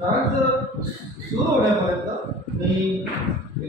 सरांचं सुरू होण्यापर्यंत मी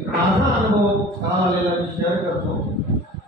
माझा अनुभव का आलेला मी शेअर करतो.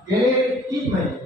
गेले 3 महिने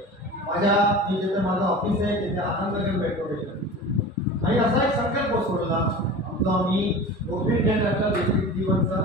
मी जिथे माझं ऑफिस आहे तिथे आनंदनगर मेट्रो स्टेशन आणि असा एक संकल्प सोडला आमचा. मी कोविड इंटरनॅशनल डिस्ट्रिक्ट जीवनचा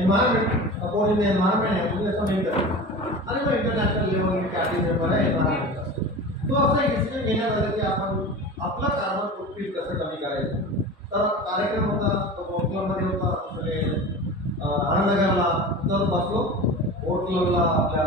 environment support in environment agriculture mentor आणि मग इंटरनॅशनल लेवल कॅबिनेट आहे एन्व्हायरमेंट. तो असा एक डिसिजन घेण्यात आला की आपण आपलं कार्बन फुटप्रिंट कसं कमी करायचं. तर कार्यक्रम होता तो बोट क्लबमध्ये होता. सगळे आनंदनगरला तर बसलो. बोट क्लबला आपल्या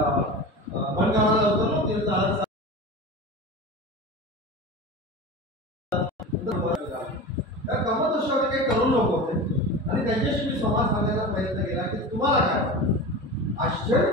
बनगावाला उतरलो. तिथं चालत त्या गमत अशा काही तरुण लोक होते आणि त्यांच्याशी मी संवाद साधण्याचा प्रयत्न केला की तुम्हाला काय आश्चर्य.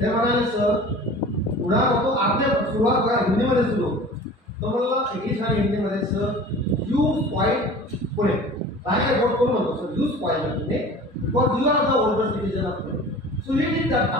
ते म्हणाले सर पुढा होतो आपल्या सुरुवात करा हिंदीमध्ये सुरू. तो म्हणला इंग्लिश आणि हिंदीमध्ये सर यू पॉईंट पुणे काय बोट करून म्हणतो sir use point Pune because you are the older citizen of Pune. So we did that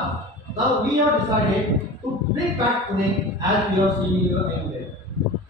now we have decided to bring back Pune as you are seeing your angle.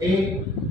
हे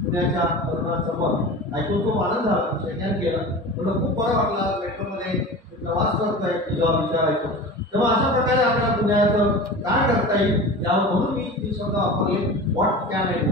पुण्याच्या तरुणाचं मत ऐकून खूप आनंद झाला. सेकंड केलं मला खूप बरं वाटलं. मेट्रोमध्ये प्रवास करतोय जेव्हा विचारायचो तेव्हा अशा प्रकारे आपल्याला पुण्याचं काय करता येईल यावर म्हणून मी ती शब्द वापरले. What can I do,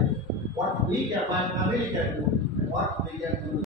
what we can my family can do, what we can do.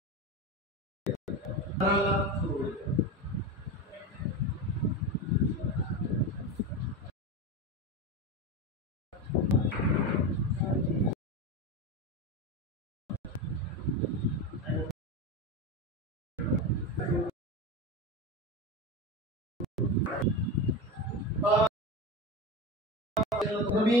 तुम्ही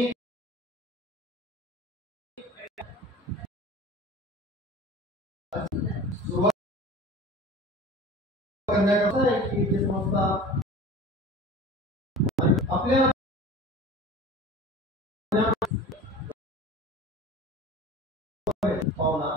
सुरुवात करण्याकरता आहे की जे संस्था आपल्या पावना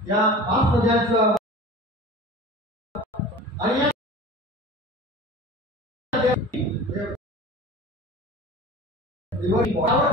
या 5 नद्यांचं आणि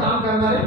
काम करणारे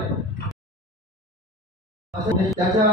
त्याच्या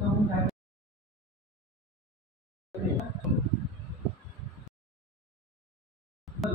नमस्कार. आता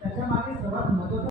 त्याच्या मागे सर्वात महत्त्वाचं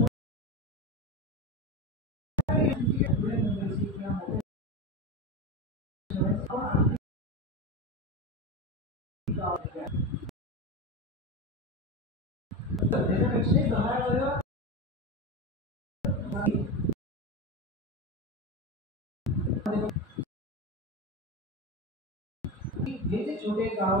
जे छोटे गाव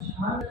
छान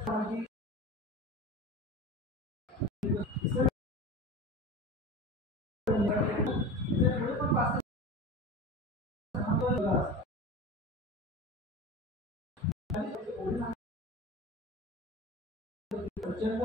प्रचंड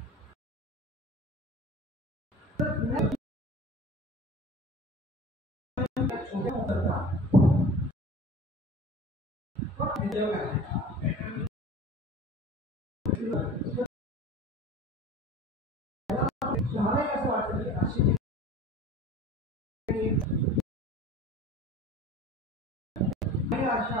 अशा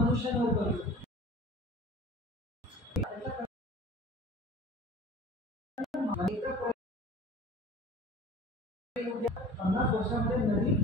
मनुष्यावर करतो 50 वर्षामध्ये नदी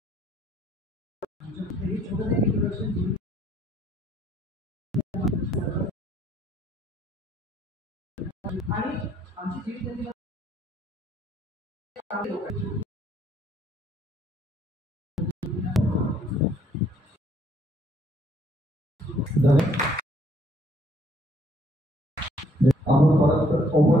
आपण परत ओपन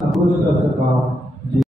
अप्रोच असं काम जे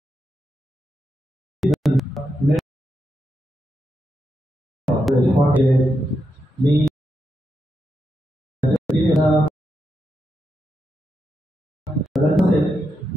मी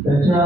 त्यांच्या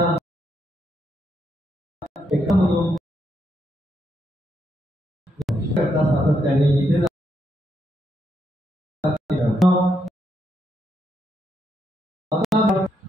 एकामधून करता सातत्याने जिथे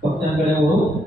पक्षांकडे वळू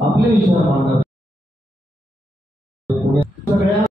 आपले विचार मांडतात सगळ्या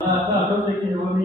आता आठवतंय की जेव्हा मी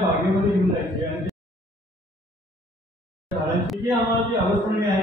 बागेमध्ये घेऊन जायचे आणि झाडांची जी आम्हाला जी अवस्थानी आहे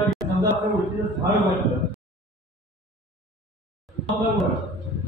ती समजा आपल्या ओळखीचं झाड वाटलं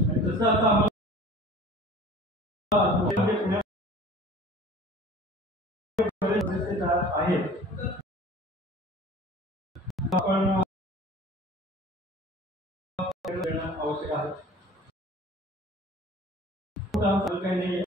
आणि जसं आता आम्हाला आहेत आपण आवश्यक आहे काही नाही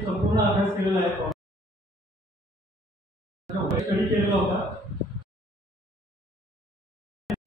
संपूर्ण अभ्यास केलेला आहे स्टडी केलेला होता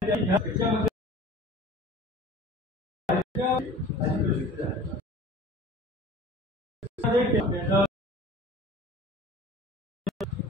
त्याच्यामध्ये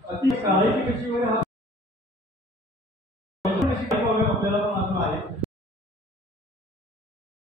अति काळाची कशी वगैरे आपल्याला पण अजून आहे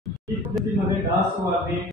ही पद्धतीमध्ये डास वाढणे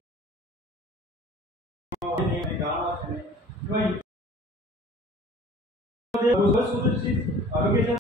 आरोग्याच्या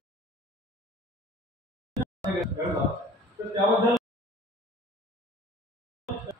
तर त्याबद्दल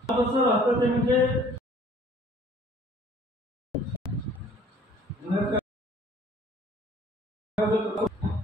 कसं राहतं ते म्हणजे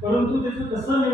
परंतु त्याचं कसं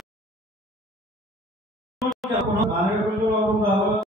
वापरून राहावं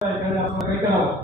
काय करावं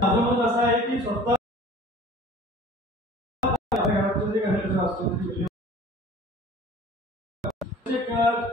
माझं मत असं आहे की स्वतः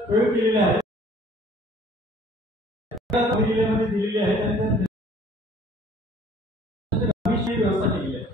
प्रयोग केलेले आहेत दिलेली आहे आणि व्यवस्था केलेली आहे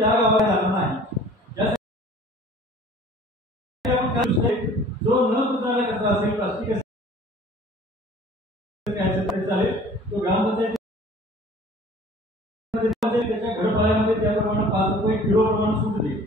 त्या गावाला झालं नाही जो न कुजणारा कचरा असेल प्लास्टिक चालेल तो ग्रामपंचायत त्याच्या घरफाळ्यामध्ये त्याप्रमाणे 5 रुपये किलो प्रमाणे सूट देईल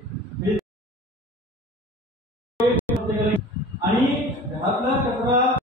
आणि घरातला कचरा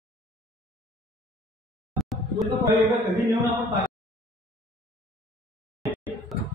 कधी नेऊन आपण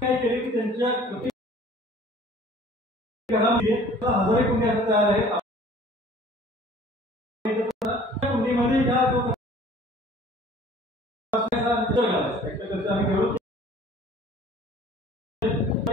काय केले की त्यांच्या घरामध्ये 1000 कुंड्या तयार आहेत कुंडीमध्ये ज्या जो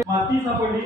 माती सापडली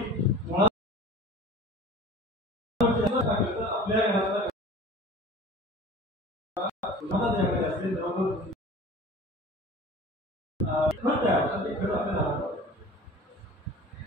आपल्या घरातला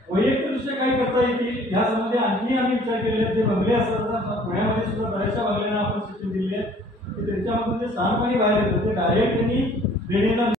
वैयक्तिकदृष्ट्या काही करता येतील यासंबंधी आणखी आम्ही विचार केलेले जे बंगले असतात पुण्यामध्ये सुद्धा बऱ्याचशा बंगल्यांना आपण सूचना दिली आहे की त्यांच्यामधून जे सांडपाणी बाहेर येतं ते डायरेक्ट त्यांनी ड्रेनेजला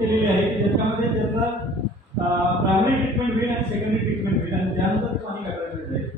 केलेली आहे की ज्याच्यामध्ये त्याचा प्रायमरी ट्रीटमेंट होईल आणि सेकंडरी ट्रीटमेंट होईल आणि त्यानंतर पाणी काढण्यात जाईल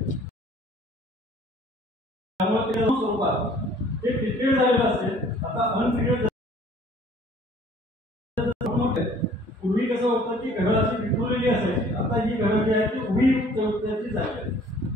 त्यामुळे त्या स्वरूपात ते ट्रीटमेंट झालेलं असेल आता अनट्रीटेड पूर्वी कसं होतं की घरं अशी विखुरलेली असायची आता ही घरं जी आहेत ती उभी झाली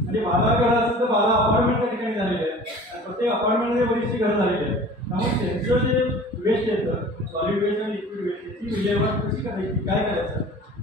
म्हणजे 12 घरं असेल तर 12 अपार्टमेंट त्या ठिकाणी झालेले आहेत आणि प्रत्येक अपार्टमेंटमध्ये बरीचशी घरं झालेली आहेत त्यामुळे त्यांचं जे वेस्ट येतं सॉलिड वेस्ट आणि लिक्विड वेस्ट याची विल्हेवाट कशी करायची काय करायचं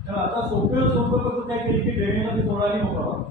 तर आता सोपं पद्धत काय केली की ड्रेनेजला ती तोडायला मोकळावा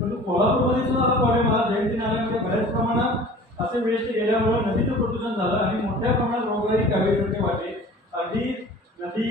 परंतु कोल्हापूरमध्ये सुद्धा हा प्रॉब्लेम आला जयंती नाल्यामध्ये बऱ्याच प्रमाणात असे वेस्ट गेल्यामुळे नदीचं प्रदूषण झालं आणि मोठ्या प्रमाणात रोगराई कावीसारखे वाटले अगदी नदी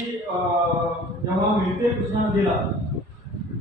जेव्हा मिळते कृष्णा नदीला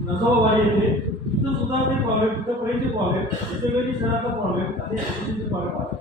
नसोबावाडी येथे तिथं सुद्धा ते प्रॉब्लेम, तिथंपर्यंतचे प्रॉब्लेम, इथे शहराचा प्रॉब्लेम असे एज्युकेशनचे प्रॉब्लेम आहे.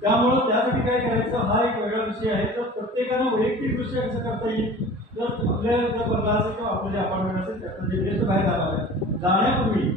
त्यामुळं त्यासाठी काय करायचं हा एक वेगळा विषय आहे. तर प्रत्येकानं वैयक्तिकदृष्ट्या कसं करता येईल, तर आपल्या जर बंगला असेल किंवा आपलं जे अपार्टमेंट असेल त्याचं जे बेस्ट बाहेर जाणार आहे जाण्यापूर्वी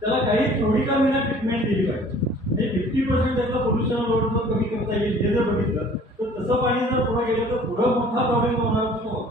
त्याला काही थोडी का विना ट्रीटमेंट दिली पाहिजे. म्हणजे 50% त्यातलं पोल्युशन लोड जर कमी करता येईल हे जर बघितलं तर तसं पाणी जर पुढे गेलं तर पुढं मोठा प्रॉब्लेम होणार नसतो.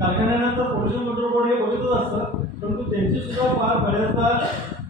कारखान्यानंतर पोल्युशन कंट्रोल बोर्ड हे बघतच असतं, परंतु त्यांची सुद्धा फार बऱ्याचदा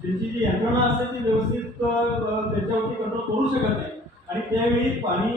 त्यांची जी यंत्रणा असते ती व्यवस्थित त्याच्यावरती कंट्रोल करू शकत नाही आणि त्यावेळी पाणी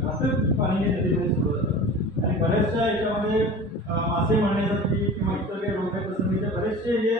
घातक पाणी हे नदीमध्ये सोडलं जातं आणि बऱ्याचशा याच्यामध्ये मासे मारण्यासाठी किंवा इतर काही रोगाच्या प्रसंगीचे बरेचसे जे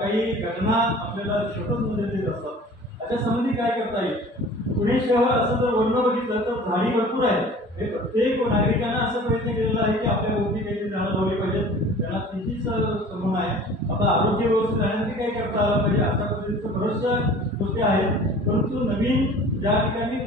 काही घटना आपल्याला सतत नजरेत येत असतात. अशा संबंधी काय करता येईल? पुणे शहर असं जर वर्ण बघितलं तर झाडी भरपूर आहे. हे प्रत्येक नागरिकांना असं प्रयत्न केलेला आहे की आपल्या भोवती काहीतरी झाडं लावली पाहिजेत, त्यांना तिचीच संबंध आहे. आपलं आरोग्य व्यवस्थित राहण्यासाठी काय करता आलं पाहिजे, अशा पद्धतीचं बऱ्याचशा गोष्टी आहेत. परंतु नवीन ज्या ठिकाणी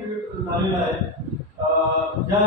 झालेलं आहे, ज्या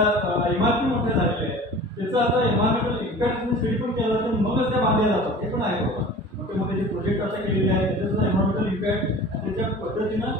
इमारती मोठ्या झालेल्या आहेत त्याचा आता एन्व्हायरमेंटल इम्पॅक्ट स्टडी पण केला जातो, मगच त्या बांधल्या जातात. हे पण आहे बघा, मोठे मोठे जे प्रोजेक्ट आता केलेले आहेत त्याचा एन्व्हायरमेंटल इम्पॅक्ट त्याच्या पद्धतीनं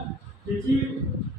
त्याची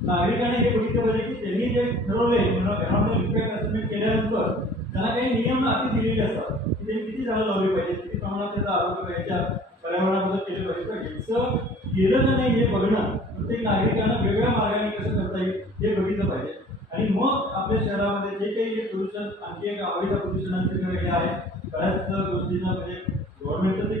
नागरिकांनी हे बघितलं पाहिजे की त्यांनी जे ठरवले एन्व्हायरमेंटल इम्पॅक्ट असेसमेंट केल्यानंतर त्यांना काही नियम अटी दिलेले असतात की त्यांनी किती झाडं लावली पाहिजे, किती प्रमाणात त्याचा आरोग्य याच्या पर्यावरणाबद्दल केलं पाहिजे. तर याचं केलं का नाही हे बघणं प्रत्येक नागरिकांना वेगळ्या मार्गाने कसं करता येईल हे बघितलं पाहिजे. आणि मग आपल्या शहरामध्ये जे काही पोल्युशन आणखी एक हवेचं प्रदूषणाचे हे आहे बऱ्याच गोष्टींना म्हणजे गव्हर्नमेंट तर ते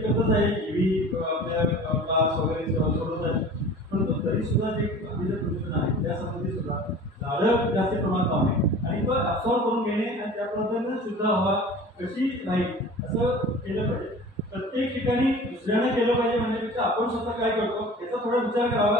करतच आहे, EV आपल्या क्लास वगैरे सोडत आहे, परंतु तरी सुद्धा जे हवेचं प्रदूषण आहे त्यासंबंधी सुद्धा झाडं जास्त प्रमाणात लावणे आणि तो ॲब्सॉर्ब करून घेणे आणि त्या पद्धतीने शुद्ध हवा कशी राहील असं केलं पाहिजे. प्रत्येक ठिकाणी दुसऱ्याने केलं पाहिजे म्हणण्यापेक्षा आपण स्वतः काय करतो याचा थोडा विचार करावा,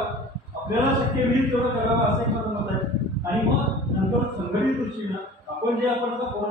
आपल्याला शक्य होईल तेवढं करावं असं एक माझं मत आहे. आणि मग नंतर संघटित दृष्टीनं आपण जे आपण आता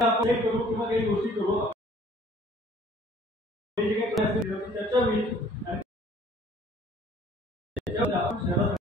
आपण करू किंवा काही गोष्टी करू जे काही चर्चा होईल आणि त्याच्यावर आपण शहरात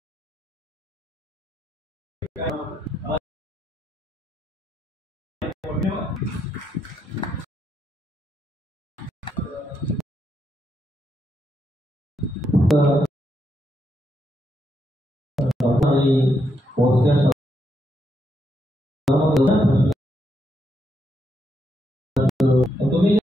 तुम्ही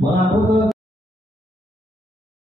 मला आठवतं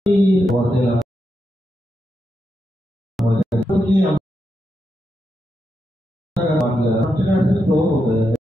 की आमच्याकडे फ्लोर होतं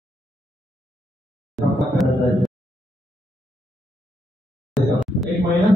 एक महिना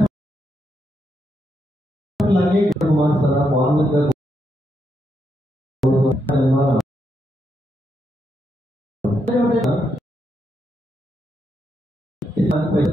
लागे सरा मॉर्निंग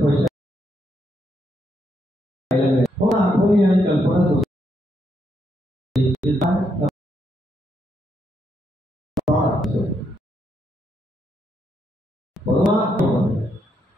पैसे आठवणी आणि कल्पना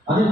आणि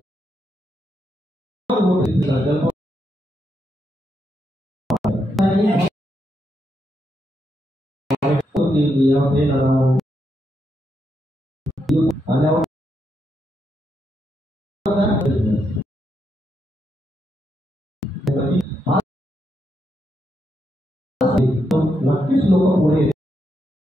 नक्कीच लोक पुढे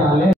आले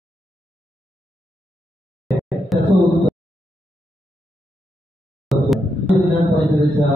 त्याचं उत्तर विधान परिषदेच्या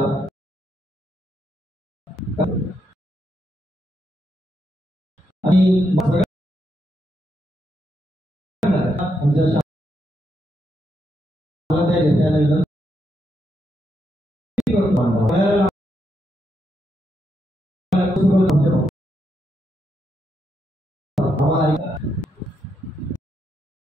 आणि आम्हाला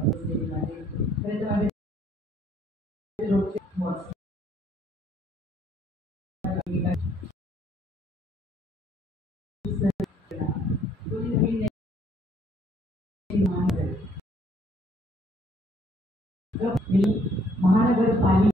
महानगरपालिका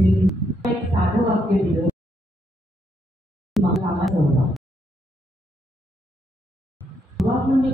एक साधं वाक्य दिलं कामाचा होता म्हणजे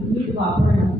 नीट वापरणं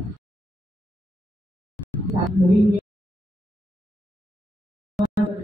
नवीन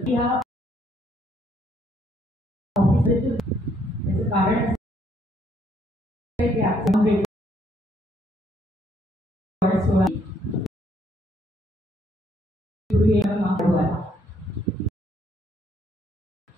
ह्या ऑफिस त्याचं कारण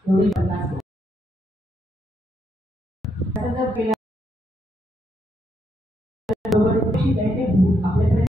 एवढे 50 जर केला आपल्याकडे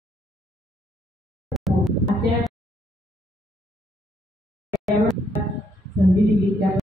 संधी दिली त्याबद्दल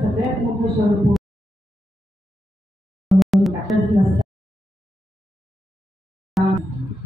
सगळ्यात मोठं शहर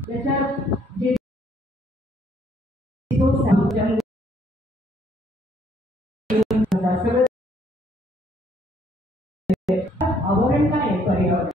त्याच्यात जे सगळं आवरण काय आहे पर्यावरण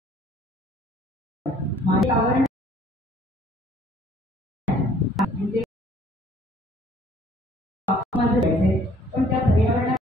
माझे आवरण पण त्या पर्यावरणात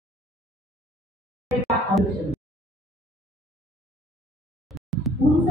उंच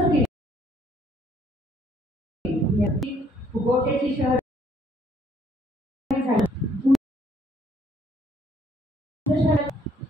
फुगवट्याची शहर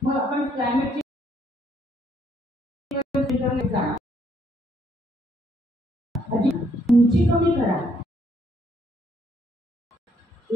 मग आपण क्लायमेट उंची कमी करा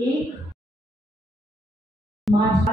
एक March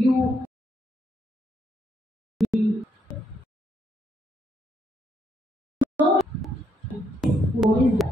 you know what is that?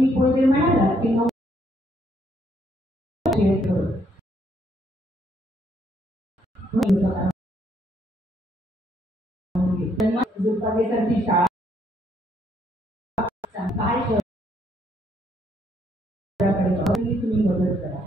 मी पुढे म्हणाला की दुर्भाग्यासारखी शाळा काय तुम्ही मदत करा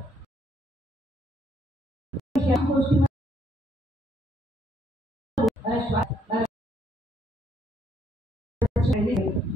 या गोष्टी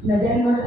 नद्यांवर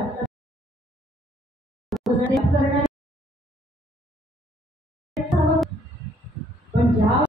पण ज्या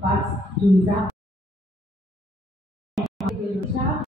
5 जूनचा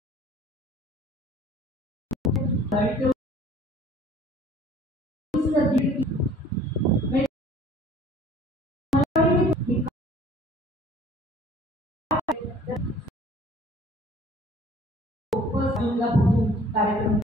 कार्यक्रम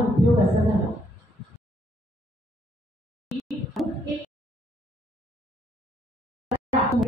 उपयोग असा झाला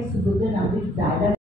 सुबुद्ध नागरिक जायला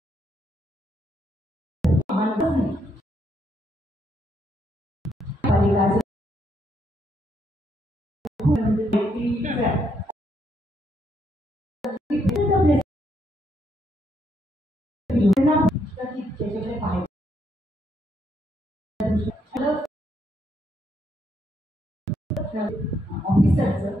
ऑफिसरचं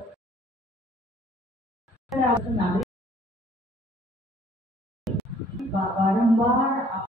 नागरिक वारंवार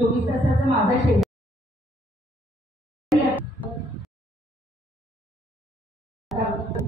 24 तासाचा माझा शेड्यूल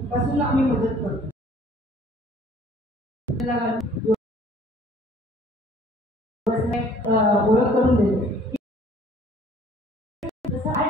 पासून आम्ही मदत करतो ओळख करून देतो. जसं आहे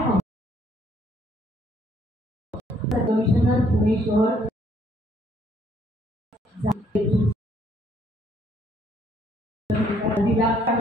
कमिशनर पुणे शहर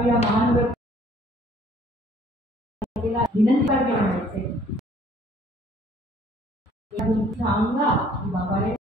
या महानगर विनंती करते म्हणायचे सांगा बाबा रे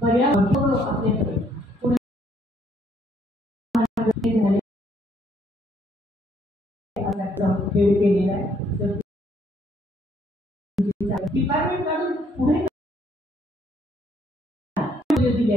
पर्यावरण आपल्याकडे झाले खेळ केलेला आहे. तर डिपार्टमेंट काढून पुढे दिले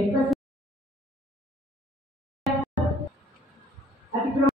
अतिक्रमण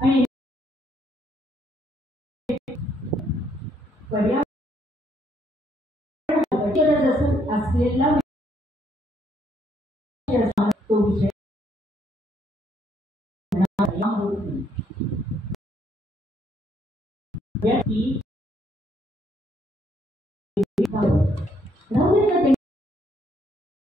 आणि पर्यावरण असलेला तो विषय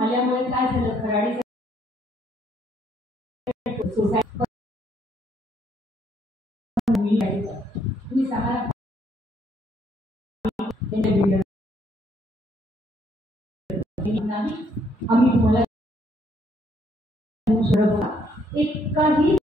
आल्यामुळे काय झालं खराडी सोसायटी तुम्ही सांगा आम्ही तुम्हाला एक काही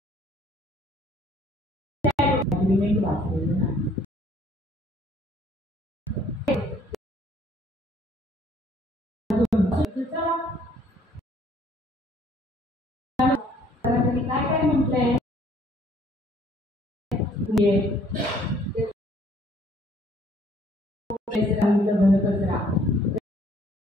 वाचलेलं नाही. काय काय म्हटलंय घनकचरा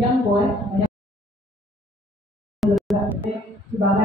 यंग बॉय बाबा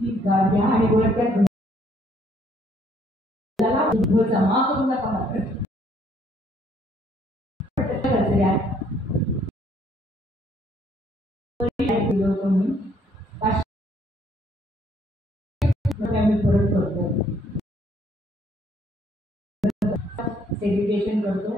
एक गाड्या आणि गोळ्यात जमा करू नका मात्र परत करतो सेग्रिगेशन करतो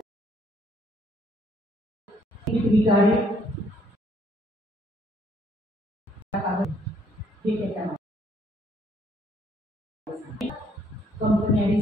गाडे ठीक आहे कंपनी आणि ही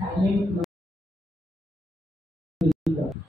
सायलेंट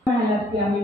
म्हणाला की आम्ही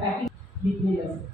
पॅकिंग घेतलेलं असतं.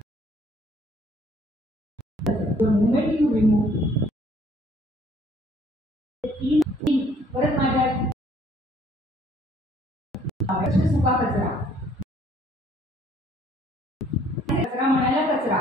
The moment you remove परत माझ्या सुका कचरा कचरा म्हणायला कचरा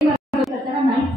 कचरा नाहीच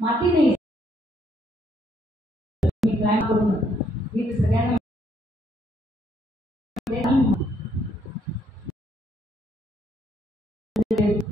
माती नाही मी काय करू मी सगळ्यांना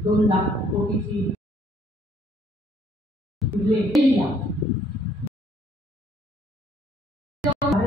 2 लाख कोटीची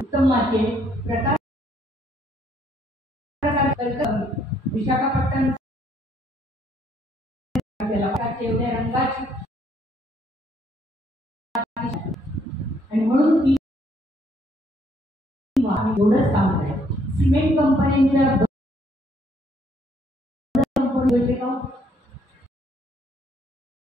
उत्तम माती आहे प्रकार विशाखापट्टणम एवढ्या रंगाची आणि म्हणून ती एवढंच काम करायचं. सिमेंट कंपन्यांच्या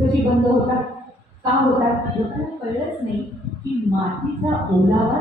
कशी बंद होतात का होतात लोकांना कळलंच नाही की मातीचा ओलावा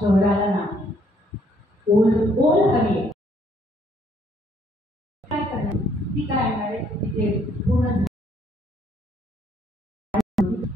शहराला नाही. ओल हवी काय करणार ती काय येणार आहे तिथे पूर्ण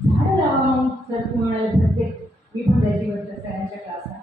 झाड लावा म्हणून जर तुम्ही म्हणाले प्रत्येक मी पण त्याची गोष्ट सरांच्या क्लासला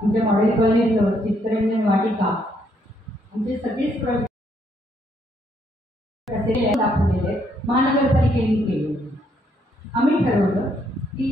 तुमच्या मॉडेल कॉलेजचं चित्तरंजन वाटिका आमचे सगळेच प्रोजेक्ट दाखवलेले महानगरपालिकेने केले. आम्ही ठरवलं की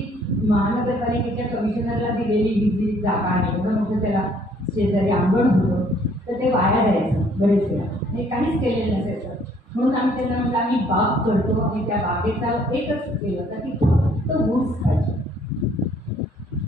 महानगरपालिकेच्या कमिशनरला दिलेली ही जी जागा आहे, एवढं मोठं त्याला शेजारी अंगण होतं, तर ते वाया जायचं बरेच वेळा आणि काहीच केलेलं नसायचं. म्हणून आम्ही त्यांना म्हटलं आम्ही बाग करतो आणि त्या बागेचा एकच केलं होतं की फक्त ऊस पाहिजे.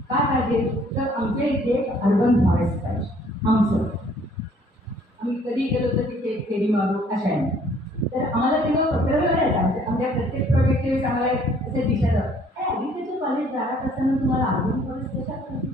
काय पाहिजे तर आमच्या इथे अर्बन फॉरेस्ट पाहिजे आमचं. आम्ही कधी गेलो तर तिथे फेरी मारू अशा आहे. तर आम्हाला तेव्हा पत्र मिळायचं आमच्या प्रत्येक प्रोजेक्टच्या वेळेस आम्हाला असे दिसत ॲग्रिकल्चर कॉलेज जात असताना तुम्हाला अर्बन फॉरेस्ट कशात पाहिजे.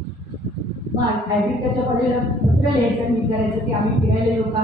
मग ॲग्रिकल्चर कॉलेजला पत्र लिहायचं मी करायचं की आम्ही फिरायला येऊ का,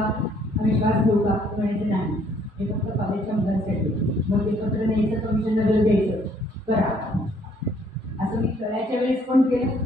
आम्ही श्वास घेऊ का, म्हणायचं नाही हे फक्त कॉलेजच्या मुलांसाठी. मग ते पत्र न्यायचं कमिशनरला द्यायचं करा असं मी करायच्या वेळेस पण केलं.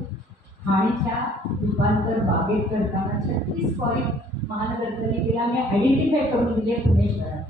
खाणीच्या रूपांतर बागेत करताना 36 पॉईंट महानगरपालिकेला आम्ही आयडेंटिफाय करून दिले पुणे शहरात.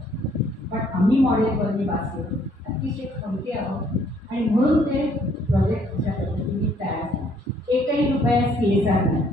पण आम्ही मॉडेल कॉलनी वाचलो अतिशय कमती आहोत आणि म्हणून ते प्रोजेक्ट अशा पद्धतीने तयार झाला. एकही रुपया CSR नाही,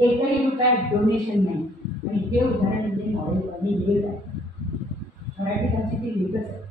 एकही रुपया डोनेशन नाही. आणि हे उदाहरण म्हणजे मॉडेल कॉलनी लेट आहे. मराठी भाषेची ती लेखच आहे.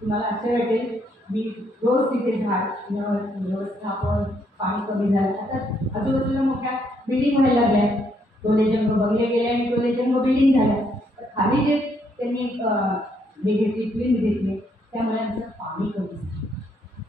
तुम्हाला असं वाटेल मी रोज तिथे झाड व्यवस्थापन पाणी कमी झालं. आता आजूबाजूला मोठ्या बिल्डिंग व्हायला लागल्या, टोलेजंग बंगले गेले आणि टोलेजंग बिल्डिंग झाल्या. तर खाली जे त्यांनी हे घेतली क्लीन घेतले त्यामुळे आमचं पाणी कमी झालं,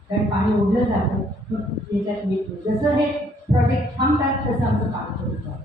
कारण पाणी ओढलं जातं. मग त्याच्यात येतो जसं हे प्रोजेक्ट थांबतात तसं आमचं पाणी कमी जातं.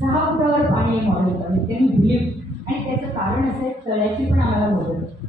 6 फुटावर पाणी आहे मॉडेल कॉलेज त्यांनी बिलीव्ह. आणि त्याचं कारण असं आहे तळ्याची पण आम्हाला मदत.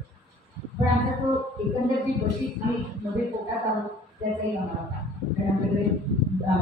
पण आमचा तो एकंदर जी बशी आणि मध्ये पोटात आहोत त्याचाही आम्हाला, कारण आमच्याकडे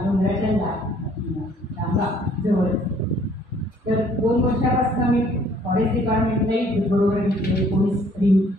डोंगराच्या डांगा जवळ. तर 2 वर्षापासून आम्ही फॉरेस्ट डिपार्टमेंटलाही बरोबर घेतले, पोलीस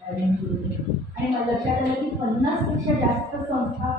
अरेंज केले आणि मला लक्षात आलं की 50पेक्षा जास्त संस्था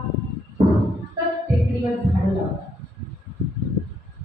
फक्त टेकडीवर झाडं लावतात.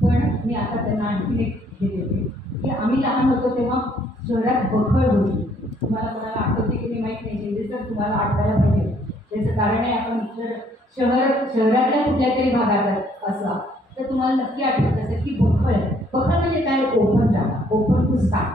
पण मी आता त्यांना आणखी एक हे देते की आम्ही लहान होतो तेव्हा शहरात बखळ होती. तुम्हाला कोणाला आठवते की मी माहीत नाही, म्हणजे सर तुम्हाला आठवायला पाहिजे. त्याचं कारण आहे आपण जर शहरातल्या कुठल्या तरी भागात असला तर तुम्हाला नक्की आठवत असेल की बखळ म्हणजे काय, ओपन जागा, ओपन टू स्काय.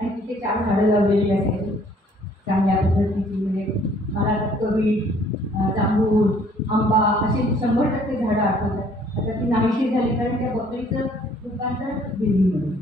आणि तिथे 4 झाडं लावलेली असायची चांगल्या पद्धतीची. म्हणजे मला कवीट, जांभूळ, आंबा असे 100% झाडं आठवतात. आता ती नाहीशी झाली कारण त्या बकरीचं रूपांतर दिल्लीमध्ये.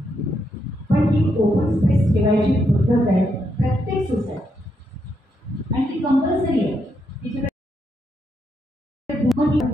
पण ही ओपन स्पेस ठेवायची पद्धत आहे प्रत्येक सोसायटी आणि ती कंपल्सरी आहे. तिच्याकडे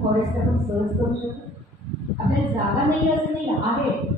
फॉरेस्ट आपण सहज करू शकतो. आपल्याला जागा नाही असं नाही आहे.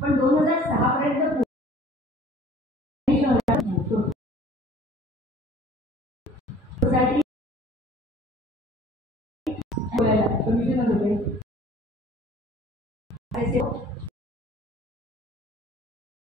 पण 2006 पर्यंत सोसायटी कमिशनर होते.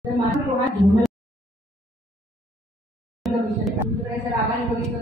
तर माझं कोणा घेऊन रागाने बघितलं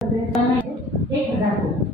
आता माहिती 1000 कोटी.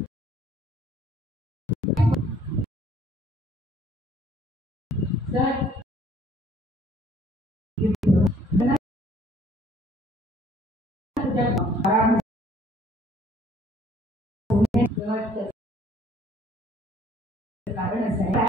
तर कारण असं आहे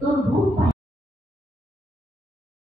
तो रूप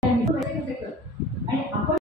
आणि आपण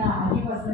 आधीपासून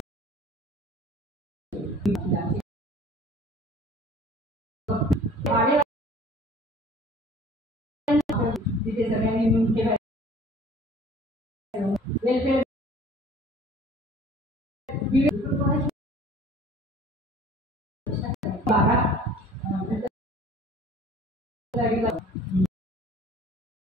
तिथे सगळ्यांनी मिळून वेलफेअर बारा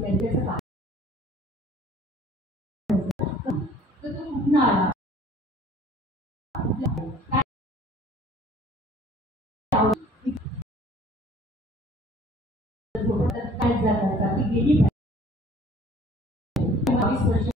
त्यांच्याचं काय तर तो कुठनं आला काय काय जातात का ती गेली 22 वर्ष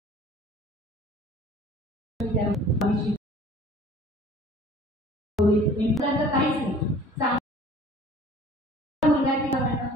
इंटरचं काहीच नाही चांगला मुलगा की कारण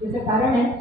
त्याचं कारण आहे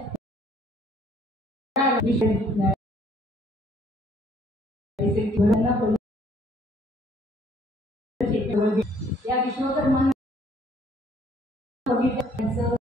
या विश्वकर्मा बघितलं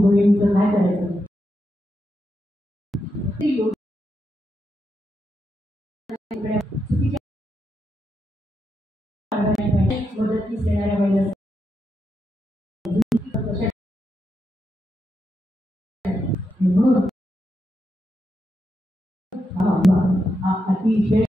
मुलींचं काय करायचं मदतीस येणाऱ्या महिला म्हणून अतिशय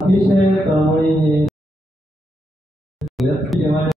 अतिशय तळमळीने जेव्हा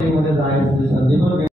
मध्ये जायची संधी पण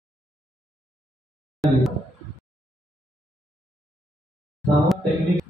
टेक्निक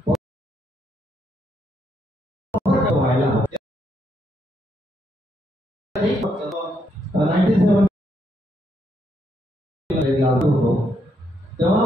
व्हायला 97 लागू होतो तेव्हा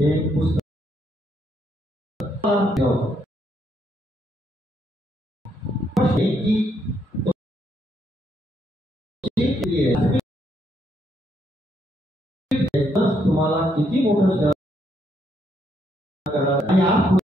एक पुस्तक तुम्हाला किती मोठं शहर करणार आणि आज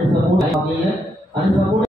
सपोर्ट आणि सपोर्ट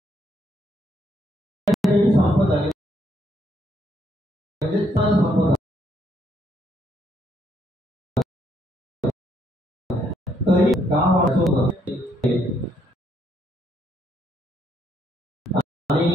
संपत आले म्हणजे संपत तरी काम वाढतो आणि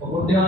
कोणत्या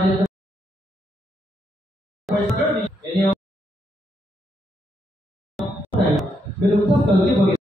मी नुकताच कल्ली बघितले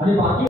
आणि बाकी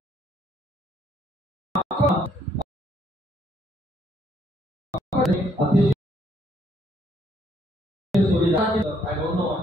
अतिशय सुविधा I don't know what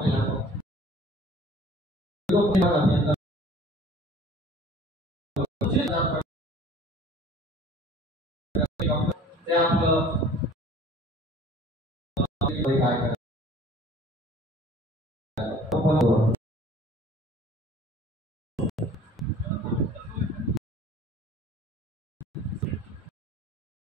ते आपलं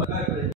काय करायचं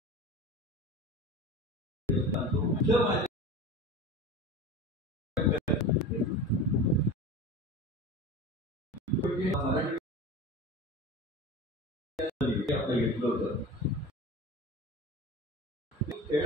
घेतलं होतं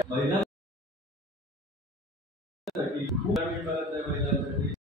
महिलांसाठी महिलांसाठी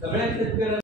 सगळ्या शेतकऱ्यांना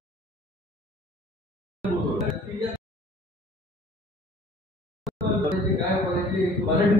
काय करायचे मराठी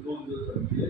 दोन दिवस संपले.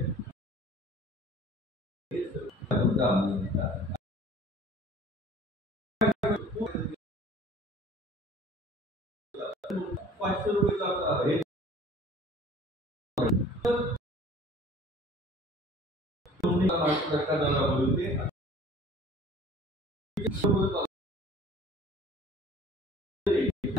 ₹500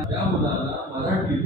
त्या मुलांना मराठी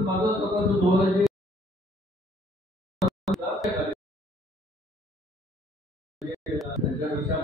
माझा स्वतःचं धोरण जे त्यांच्यापेक्षा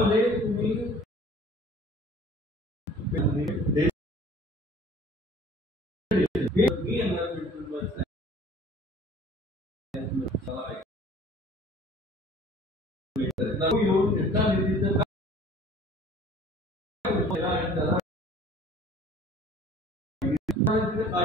झाली तुम्ही येऊन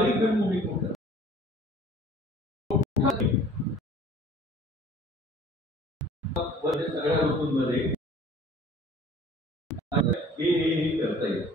काही भूमी सगळ्या ऋतूंमध्ये हे करता येईल.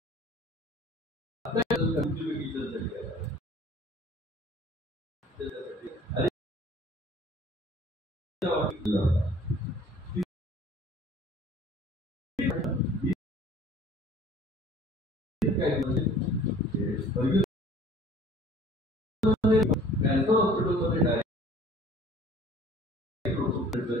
हॉस्पिटलमध्ये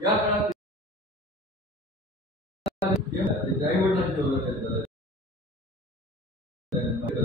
या काळात त्याच्या आई वडिलांची ओळख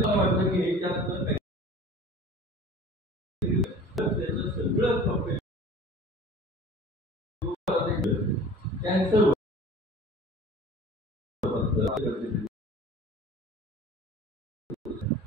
वाटतं की ह्याच्यात त्याचं सगळं कॅन्सर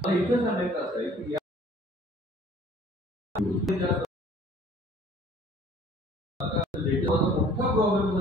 इथं सांगायचं असं आहे की मोठा प्रॉब्लेम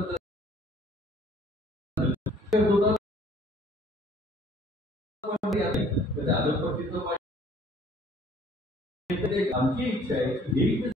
आमची इच्छा आहे की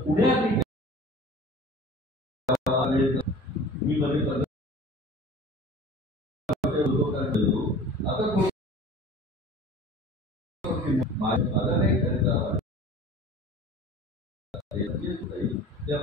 पुण्यात मी मध्ये आता माझा नाही त्या